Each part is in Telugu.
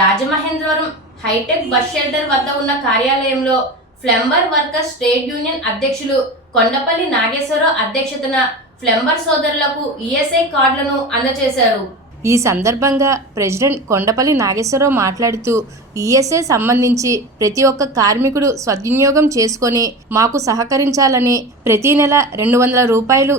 రాజమహేంద్రవరం హైటెక్ బస్ షెల్టర్ వద్ద ఉన్న కార్యాలయంలో ప్లంబర్ వర్కర్స్ ట్రేడ్ యూనియన్ అధ్యక్షులు కొండపల్లి నాగేశ్వరరావు అధ్యక్షతన ప్లంబర్ సోదరులకు ఈఎస్ఐ కార్డులను అందజేశారు. ఈ సందర్భంగా ప్రెసిడెంట్ కొండపల్లి నాగేశ్వరరావు మాట్లాడుతూ ఈఎస్ఐ సంబంధించి ప్రతి ఒక్క కార్మికుడు సద్వినియోగం చేసుకొని మాకు సహకరించాలని, ప్రతి నెల 200 రూపాయలు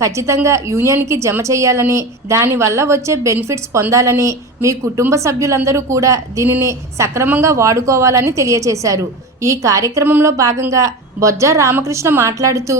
ఖచ్చితంగా యూనియన్కి జమ చేయాలని, దానివల్ల వచ్చే బెనిఫిట్స్ పొందాలని, మీ కుటుంబ సభ్యులందరూ కూడా దీనిని సక్రమంగా వాడుకోవాలని తెలియజేశారు. ఈ కార్యక్రమంలో భాగంగా బొజ్జ రామకృష్ణ మాట్లాడుతూ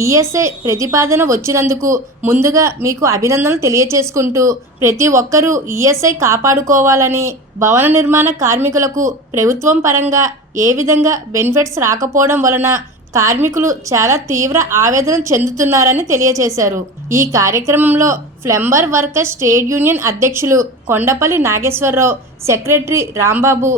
ఈఎస్ఐ ప్రతిపాదన వచ్చినందుకు ముందుగా మీకు అభినందనలు తెలియచేసుకుంటూ ప్రతి ఒక్కరూ ఈఎస్ఐ కాపాడుకోవాలని, భవన నిర్మాణ కార్మికులకు ప్రభుత్వం పరంగా ఏ విధంగా బెనిఫిట్స్ రాకపోవడం వలన కార్మికులు చాలా తీవ్ర ఆవేదన చెందుతున్నారని తెలియజేశారు. ఈ కార్యక్రమంలో ప్లంబర్ వర్కర్స్ ట్రేడ్ యూనియన్ అధ్యక్షులు Kondapalli Nageswara Rao, secretary Rambabu,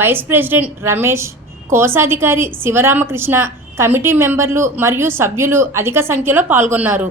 vice president Ramesh, కోశాధికారి శివరామకృష్ణ, కమిటీ మెంబర్లు మరియు సభ్యులు అధిక సంఖ్యలో పాల్గొన్నారు.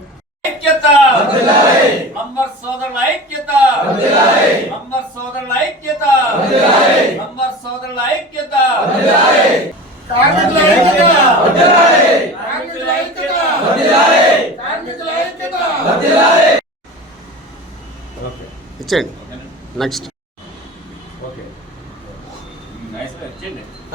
నెక్స్ట్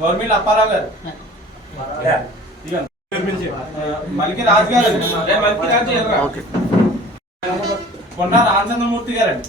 గవర్నమెంట్ అప్పారావు గారు, మల్కి రాజు గారు, మల్కి రాజు కొన్న రామచంద్రమూర్తి గారండి,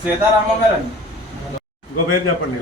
సీతారామ గారండి. ఇంకో పేరు చెప్పండి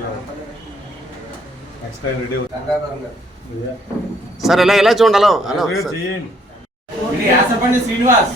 సార్. ఎలా చూడండి అలా యాసపండి Srinivas.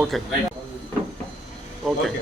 Okay okay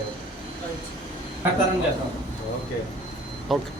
okay okay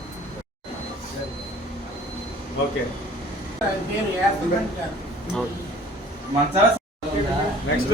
okay next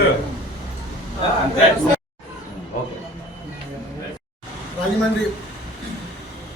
Rajahmundry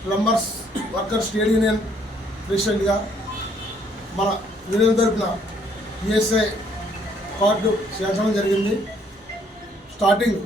plumbers workers trade union ప్రెసిడెంట్గా మన యూనియన్ తరఫున ఈఎస్ఐ కార్డు చేర్చడం జరిగింది. స్టార్టింగ్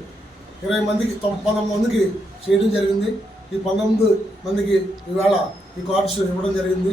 20 మందికి 19 మందికి చేయడం జరిగింది. ఈ 19 మందికి ఈవేళ ఈ కార్డ్స్ ఇవ్వడం జరిగింది.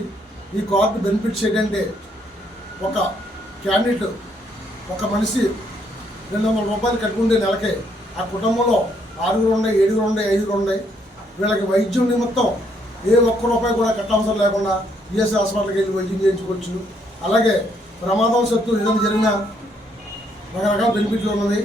ఈ కార్డు బెనిఫిట్స్ ఏంటంటే, ఒక క్యాండిడేట్ ఒక మనిషి 200 రూపాయలు కట్టుకుంటే నెలకే ఆ కుటుంబంలో 6 ఉన్నాయి, 7 ఉన్నాయి, 5 ఉన్నాయి. వీళ్ళకి వైద్యం నిమిత్తం ఏ ఒక్క రూపాయి కూడా కట్టవసరం లేకుండా ఈఎస్ఐ హాస్పిటల్కి వెళ్ళి వైద్యం చేయించుకోవచ్చు. అలాగే ప్రమాదం సత్తు ఏదైనా జరిగినా రకరకాల బెనిఫిట్లు ఉన్నవి.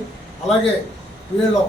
అలాగే వీళ్ళు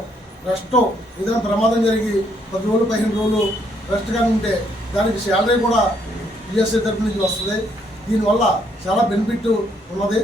రెస్ట్ ఏదైనా ప్రమాదం జరిగి 10 రోజులు 15 రోజులు రెస్ట్గా ఉంటే దానికి శాలరీ కూడా ఈఎస్ఐ తరఫు నుంచి వస్తుంది. దీనివల్ల చాలా బెనిఫిట్ ఉన్నది.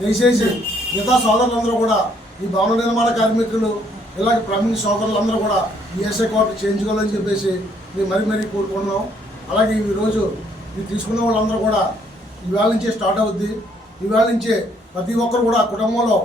దయచేసి మిగతా సోదరులందరూ కూడా, ఈ భవన నిర్మాణ కార్మికులు ఇలాగే ప్రవీణ్ సోదరులందరూ కూడా ఈఎస్ఐ కార్డు చేయించుకోవాలని చెప్పేసి మేము మరీ కోరుకుంటున్నాం. అలాగే ఈరోజు ఇది తీసుకున్న వాళ్ళందరూ కూడా ఈవేళ నుంచే స్టార్ట్ అవుద్ది. ఈవేళ నుంచే ప్రతి ఒక్కరు కూడా కుటుంబంలో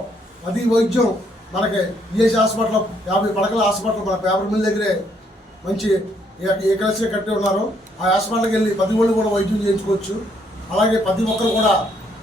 ప్రతి వైద్యం మనకి ఈఎస్ఐ హాస్పిటల్ 50 పడకల హాస్పిటల్ మన పేపర్ మిల్ దగ్గరే మంచి ఏకలసిగా కట్టి ఉన్నారు. ఆ హాస్పిటల్కి వెళ్ళి 10 వాళ్ళు కూడా వైద్యం చేయించుకోవచ్చు. అలాగే ప్రతి ఒక్కరు కూడా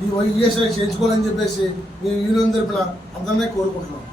ఈ ఈఎస్ఐ చేయించుకోవాలని చెప్పేసి మీ యూనియన్ తరపున అందరినీ కోరుకుంటున్నాం.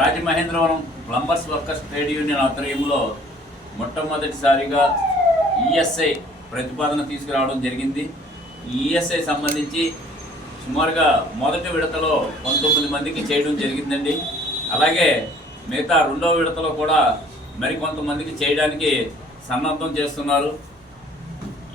Rajamahendravaram plumbers workers trade union ఆధ్వర్యంలో మొట్టమొదటిసారిగా ఈఎస్ఐ ప్రతిపాదన తీసుకురావడం జరిగింది. ఈఎస్ఐ సంబంధించి సుమారుగా మొదటి విడతలో 19 మందికి చేయడం జరిగిందండి. అలాగే మిగతా రెండవ విడతలో కూడా మరికొంతమందికి చేయడానికి సన్నద్ధం చేస్తున్నారు.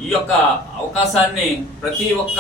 ఈ యొక్క అవకాశాన్ని ప్రతి ఒక్క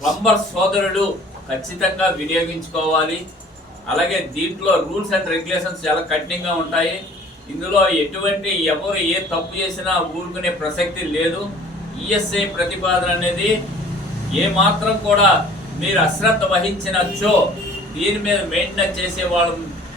ప్లంబర్ సోదరుడు ఖచ్చితంగా వినియోగించుకోవాలి. అలాగే దీంట్లో రూల్స్ అండ్ రెగ్యులేషన్స్ చాలా కఠినంగా ఉంటాయి. ఇందులో ఎటువంటి ఎవరు ఏ తప్పు చేసినా ఊరుకునే ప్రసక్తి లేదు. ఈఎస్ఐ ప్రతిపాదన అనేది ఏమాత్రం కూడా మీరు అశ్రద్ధ వహించినచ్చో దీని మీద మెయింటెనెన్స్ చేసే వాళ్ళ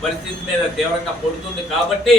పరిస్థితి మీద తీవ్రంగా పడుతుంది. కాబట్టి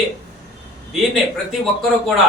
దీన్ని ప్రతి ఒక్కరూ కూడా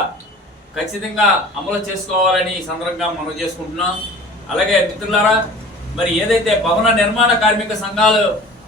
ఖచ్చితంగా అమలు చేసుకోవాలని ఈ సందర్భంగా మనం చేసుకుంటున్నాం. అలాగే మిత్రులారా, మరి ఏదైతే భవన నిర్మాణ కార్మిక సంఘాలు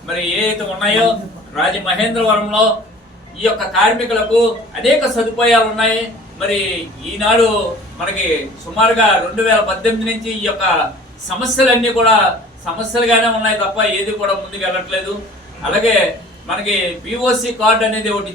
మరి ఏదైతే ఉన్నాయో రాజమహేంద్రవరంలో ఈ యొక్క కార్మికులకు అనేక సదుపాయాలు ఉన్నాయి. మరి ఈనాడు మనకి సుమారుగా 2018 నుంచి ఈ యొక్క సమస్యలన్నీ కూడా సమస్యలుగానే ఉన్నాయి తప్ప ఏది కూడా ముందుకు వెళ్ళట్లేదు. అలాగే మనకి పిఓసి కార్డు అనేది ఒకటి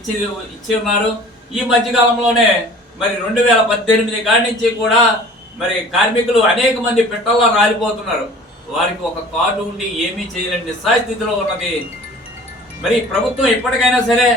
ఇచ్చి ఉన్నారు. ఈ మధ్యకాలంలోనే మరి 2018 కాడి నుంచి కూడా మరి కార్మికులు అనేక మంది పెట్టల్లో రాలిపోతున్నారు. వారికి ఒక కార్డు ఉండి ఏమీ చేయలేని నిస్సాయ స్థితిలో ఉన్నది. మరి ప్రభుత్వం ఇప్పటికైనా సరే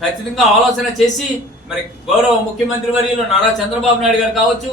ఖచ్చితంగా ఆలోచన చేసి మరి గౌరవ ముఖ్యమంత్రి వర్యులు నారా చంద్రబాబు నాయుడు గారు కావచ్చు,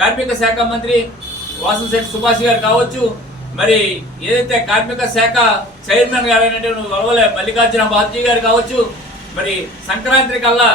కార్మిక శాఖ మంత్రి వాసంశెట్టి సుభాష్ గారు కావచ్చు, మరి ఏదైతే కార్మిక శాఖ చైర్మన్ గారు అయినటువంటి వలవలే మల్లికార్జున బాబ్జీ గారు కావచ్చు, మరి సంక్రాంతి కల్లా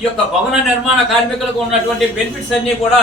ఈ యొక్క భవన నిర్మాణ కార్మికులకు ఉన్నటువంటి బెనిఫిట్స్ అన్నీ కూడా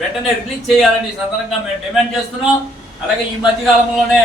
వెంటనే రిలీజ్ చేయాలని సందర్భంగా మేము డిమాండ్ చేస్తున్నాం. అలాగే ఈ మధ్యకాలంలోనే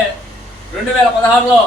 2016లో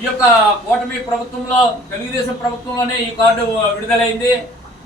ఈ యొక్క కూటమి ప్రభుత్వంలో తెలుగుదేశం ప్రభుత్వంలోనే ఈ కార్డు విడుదలైంది.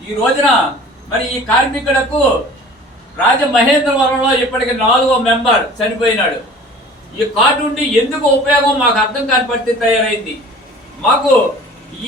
ఈ రోజున మరి ఈ కార్మికులకు రాజమహేంద్రవరంలో ఇప్పటికి 4వ మెంబర్ చనిపోయినాడు. ఈ కార్డు ఉండి ఎందుకు ఉపయోగం మాకు అర్థం కాని పరిస్థితి తయారైంది. మాకు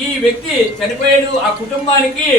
ఈ వ్యక్తి చనిపోయాడు, ఆ కుటుంబానికి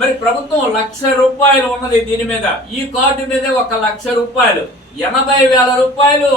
మరి ప్రభుత్వం ₹1,00,000 ఉన్నది దీని మీద. ఈ కార్డు మీద ₹1,00,000, 80,000 రూపాయలు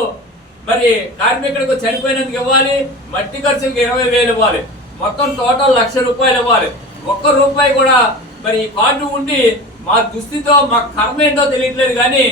మరి కార్మికులకు చనిపోయినందుకు ఇవ్వాలి, మట్టి ఖర్చులకు 20,000 ఇవ్వాలి, మొత్తం టోటల్ ₹1,00,000 ఇవ్వాలి. ₹1 కూడా మరి ఈ కార్డు ఉండి మా దుస్థితో మా కర్మ ఏంటో తెలియట్లేదు. కానీ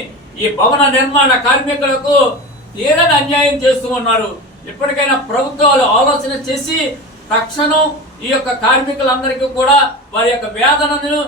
ఈ భవన నిర్మాణ కార్మికులకు తీరని అన్యాయం చేస్తూ ఉన్నారు. ఇప్పటికైనా ప్రభుత్వాలు ఆలోచన చేసి తక్షణం ఈ యొక్క కార్మికులందరికీ కూడా వారి యొక్క వేదనను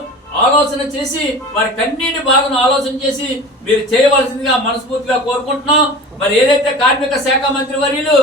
ఆలోచన చేసి వారి కన్నీటి బాధను ఆలోచన చేసి మీరు చేయవలసిందిగా మనస్ఫూర్తిగా కోరుకుంటున్నాం. మరి ఏదైతే కార్మిక శాఖ మంత్రి వర్యులు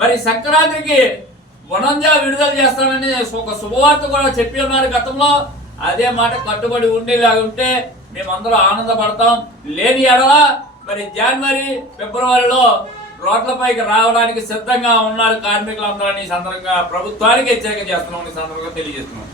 మరి సంక్రాంతికి వనంజా విడుదల చేస్తానని ఒక శుభవార్త కూడా చెప్పి ఉన్నారు గతంలో. అదే మాట కట్టుబడి ఉండేలాగా ఉంటే మేమందరం ఆనందపడతాం. లేని ఎడల మరి జనవరి ఫిబ్రవరిలో రోడ్లపైకి రావడానికి సిద్ధంగా ఉన్నారు కార్మికులందరూ. ఈ సందర్భంగా ప్రభుత్వానికి హెచ్చరిక చేస్తున్నాం, ఈ సందర్భంగా తెలియజేస్తున్నాం.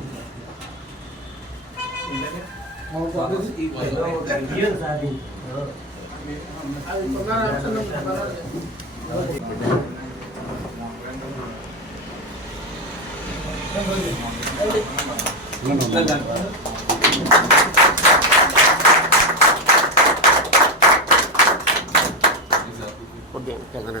కొద్దిగా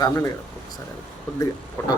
రామన్ గారు ఒకసారి కొద్దిగా ఫోటో